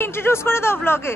Introduce করে দাও ব্লগে।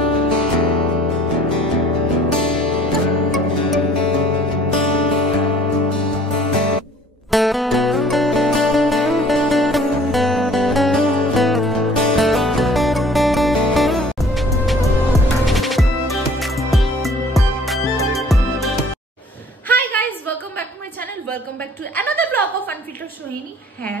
Welcome back to another blog of unfiltered Sohini. हाँ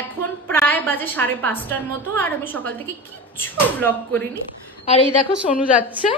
এখন প্রায় বাজে 5:30টার মতো আর আমি সকাল থেকে কিছু ব্লগ করিনি। আর এই দেখো সোনু যাচ্ছে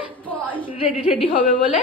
রেডি হবে বলে।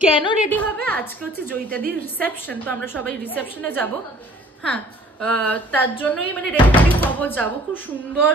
কেন রেডি হবে? আজকে হচ্ছে জয়িতাদির রিসেপশন, তো আমরা সবাই রিসেপশনে যাব। হ্যাঁ তার জন্যই মানে রেডি হবো, যাবো। খুব সুন্দর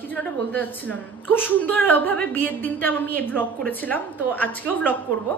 কিছু একটা বলতে যাচ্ছিলাম, খুব সুন্দর ভাবে বিয়ের দিনটা আমি ব্লগ করেছিলাম, তো আজকেও ব্লগ করব।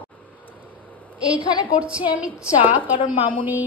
এইখানে করছি আমি চা, কারণ মামুনি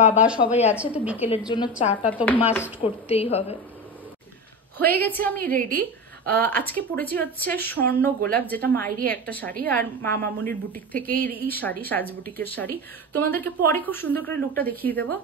বাবা সবাই আছে, তো বিকেলের জন্য চাটা তো মাস্ট করতেই হবে। হয়ে গেছে আমি রেডি। আজকে পরেছি হচ্ছে স্বর্ণ গোলাপ, যেটা মায়েরই একটা শাড়ি, আর মা মামুনির বুটিক থেকেই এই শাড়ি, সাজ বুটিকের শাড়ি। তোমাদেরকে পরে খুব সুন্দর করে লুকটা দেখিয়ে দেবো।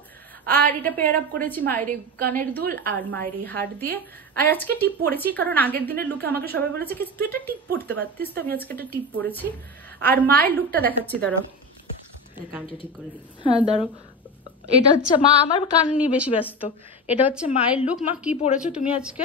আর এটা পেয়ার আপ করেছি মায়ের কানের দুল আর মায়ের হার দিয়ে। আর আজকে টিপ পরেছি, কারণ আগের দিনের লুকে আমাকে সবাই বলেছে কি তুই এটা টিপ পরতে পারতিস, তো আমি আজকে একটা টিপ পরেছি। আর মায়ের লুকটা দেখাচ্ছি, দাঁড়াও কানটা ঠিক করে দিই। হ্যাঁ দাঁড়াও, এটা হচ্ছে মা, আমার কান নিয়ে বেশি ব্যস্ত। এটা হচ্ছে মায়ের লুক। মা কি পরেছো তুমি আজকে?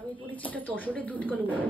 আমি পরেছি এটা তসরে দুধ কলমকারি।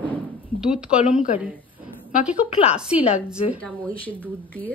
দুধ কলমকারি, মাকে খুব ক্লাসি লাগছে। এটা মহিষের দুধ দিয়ে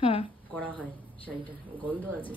হ্যাঁ করা হয় শাড়িটা, গন্ধ আছে।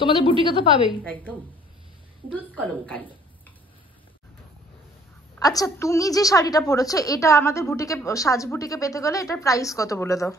তোমাদের বুটিকে তো পাবেই একদম দুধ কলমকারি। আচ্ছা তুমি যে শাড়িটা পরেছো, এটা আমাদের বুটিকে, সাজ বুটিকে পেতে গেলে এটার প্রাইস কত বলে দাও?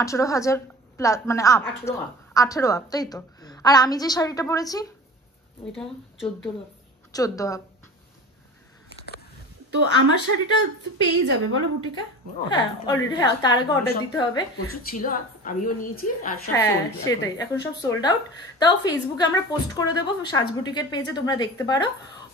18,000 প্লাস, মানে আপ 18 আপ, তাই তো? আর আমি যে শাড়িটা পরেছি এটা 14 আপ। তো আমার শাড়িটা পেয়ে যাবে বলো বুটিকে? হ্যাঁ অলরেডি, হ্যাঁ তার আগে অর্ডার দিতে হবে। প্রচুর ছিল, আমিও নিয়েছি। আর হ্যাঁ সেটাই, এখন সব সোল্ড আউট। তাও ফেসবুকে আমরা পোস্ট করে দেবো, সাজ বুটিকের পেজে তোমরা দেখতে পারো।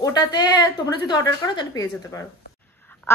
ওটাতে তোমরা যদি অর্ডার করো তাহলে পেয়ে যেতে পারো।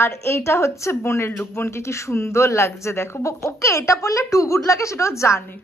আর এইটা হচ্ছে বোনের লুক। বোনকে কি সুন্দর লাগছে দেখো। ওকে এটা পরলে টু গুড লাগে, সেটাও জানে,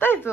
তাই তো?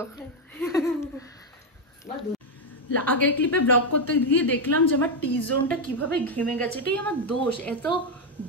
আগের ক্লিপে ব্লগ করতে গিয়ে দেখলাম যে আমার টি জোনটা কিভাবে ঘেমে গেছে। এটাই আমার দোষ, এত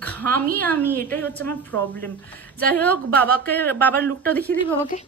ঘামি আমি, এটাই হচ্ছে আমার প্রবলেম। যাই হোক, বাবার লুকটা দেখিয়ে দিই। বাবাকে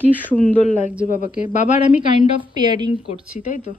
কি সুন্দর লাগছে বাবাকে। বাবার আমি কাইন্ড অফ পেয়ারিং করছি, তাই তো?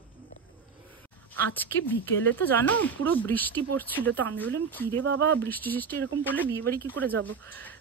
আজকে বিকেলে তো জানো পুরো বৃষ্টি পড়ছিল, তো আমি বললাম কি রে বাবা, বৃষ্টি এরকম পড়লে বিয়ে বাড়ি কি করে যাবো।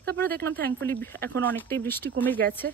তারপরে দেখলাম থ্যাঙ্কফুলি এখন অনেকটাই বৃষ্টি কমে গেছে,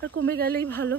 আর কমে গেলেই ভালো।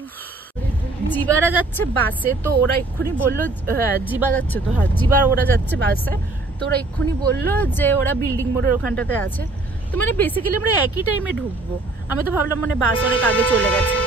জিবারা যাচ্ছে বাসে, তো ওরা এক্ষুনি বললো, হ্যাঁ জিবা যাচ্ছে, তো হ্যাঁ জিবার ওরা যাচ্ছে বাসে, তো ওরা এক্ষুনি বললো যে ওরা বিল্ডিং মোড়ের ওখানটাতে আছে। তো মানে বেসিক্যালি আমরা একই টাইমে ঢুকবো। আমি তো ভাবলাম মানে বাস অনেক আগে চলে গেছে।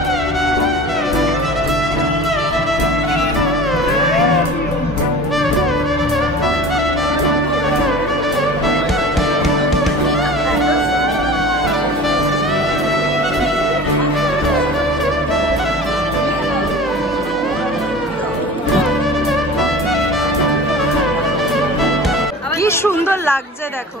সুন্দর লাগছে দেখো।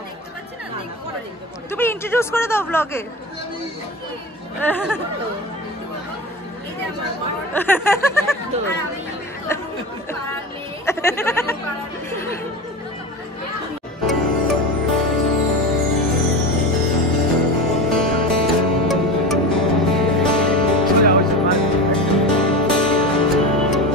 তুমি ইন্ট্রোডিউস করে দাও ব্লগে।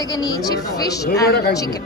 থেকে নিয়েছি ফিশ অ্যান্ড চিকেন।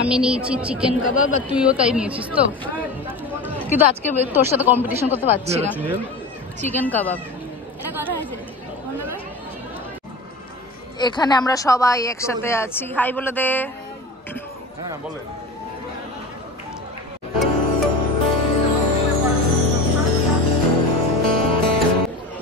আমি নিয়েছি চিকেন কাবাব আর তুইও তাই নিয়েছিস তো, কিন্তু আজকে তোর সাথে কম্পিটিশন করতে পারছি না। চিকেন কাবাব এখানে আমরা সবাই একসাথে আছি। হাই বলে দে।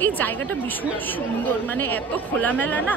এই জায়গাটা ভীষণ সুন্দর, মানে এত খোলামেলা না,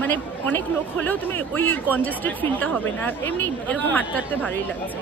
মানে অনেক লোক হলেও তুমি ওই কনজেস্টেড ফিলটা হবে না, এমনি এরকম হাঁটতে হাঁটতে ভালোই লাগছে।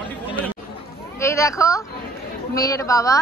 এই দেখো মেয়ের বাবা,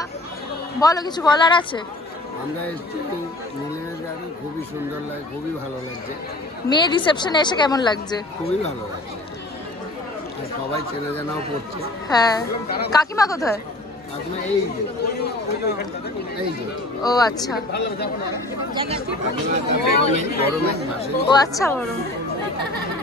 বলো কিছু বলার আছে? আমরা খুবই সুন্দর লাগে, খুবই ভালো লাগছে। মেয়ের রিসেপশনে এসে কেমন লাগছে? খুবই ভালো লাগছে, সবাই চেনা জানাও পড়ছে। হ্যাঁ, কাকিমা কোথায়? ও আচ্ছা, ও আচ্ছা।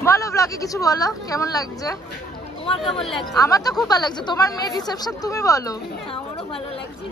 বলো ব্লগে কিছু বলো, কেমন লাগছে? তোমার কেমন লাগছে? আমার তো খুব ভালো লাগছে। তোমার মেয়ের রিসেপশন তুমি বলো। আমারও ভালো লাগছে।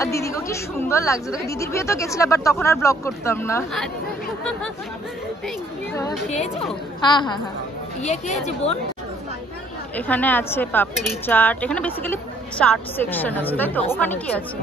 আর দিদিকে কি সুন্দর লাগছে। দেখো দিদির বিয়ে তো গেছিলাম, বাট তখন আর ব্লগ করতাম না। খেয়েছো? হ্যাঁ হ্যাঁ হ্যাঁ। ইয়ে খেয়েছি বোন। এখানে আছে পাপড়ি চাট, এখানে বেসিক্যালি চাট সেকশন আছে, তাই তো? ওখানে কি আছে?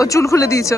ও চুল খুলে দিয়েছ?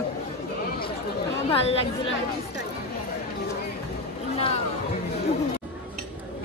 ভালো লাগছিল না।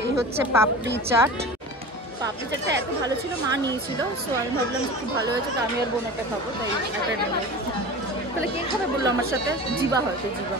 এই হচ্ছে পাপড়ি চাট। পাপড়ি চাটটা এত ভালো ছিল, মা নিয়েছিল, সো আমি ভাবলাম খুব ভালো হয়েছে, তো আমি আর বোন একটা খাবো, তাই একটা নিয়ে। তাহলে কে খাবে বললো আমার সাথে? জিবা হয়তো, জিবা।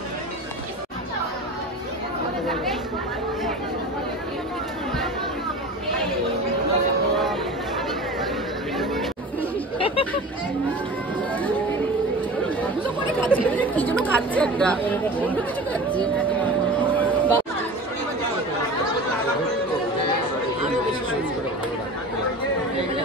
কি জন্য খাচ্ছে একটা?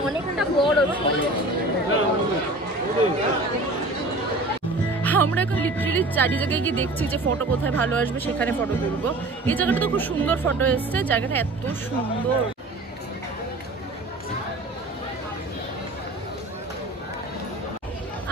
অনেকটা বড়। আমরা এখন লিটারেলি চারি জায়গায় গিয়ে দেখছি যে ফটো কোথায় ভালো আসবে, সেখানে ফটো তুলবো। এই জায়গাটা তো খুব সুন্দর ফটো এসছে, জায়গাটা এত সুন্দর।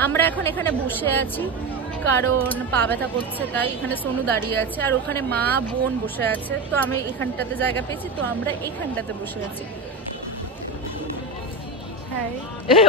আমরা এখন এখানে বসে আছি কারণ পা ব্যথা করছে, তাই এখানে সোনু দাঁড়িয়ে আছে, আর ওখানে মা বোন বসে আছে। তো আমি এখানটাতে জায়গা পেয়েছি, তো আমরা এখানটাতে বসে আছি।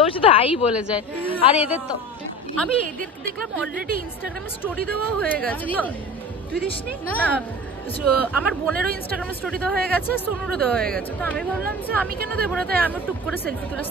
ও শুধু হাই বলে যায়। আর এদের তো আমি এদের দেখলাম অলরেডি ইনস্টাগ্রামে স্টোরি দেওয়া হয়ে গেছে। তো তুই দিসনি? না, আমার বোনেরও ইনস্টাগ্রামে স্টোরি দেওয়া হয়ে গেছে, সোনুরও দেওয়া হয়ে গেছে। তো আমি ভাবলাম যে আমি কেন দেবো না, তাই আমি টুক করে সেলফি তুলে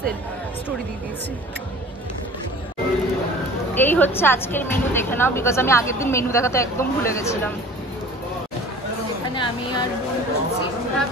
স্টোরি দিয়ে দিয়েছি। এই হচ্ছে আজকের মেনু, দেখে নাও, বিকজ আমি আগের দিন মেনু দেখাতে একদম ভুলে গেছিলাম। এখানে আমি আর বোন বসেছি,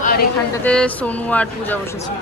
আর এখানটাতে সোনু আর পূজা বসেছি।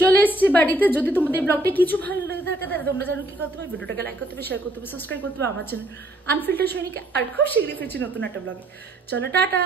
চলে এসেছি বাড়িতে। যদি তোমাদের ব্লগটা কিছু ভালো লেগে থাকে তাহলে তোমরা জানো কি করতে হবে, ভিডিওটাকে লাইক করতে হবে, শেয়ার করতে হবে, সাবস্ক্রাইব করতে হবে আমার চ্যানেল আনফিল্টার সৈনিকে। আর খুব শীঘ্রই ফিরছি নতুন একটা ব্লগে। চলো টাটা।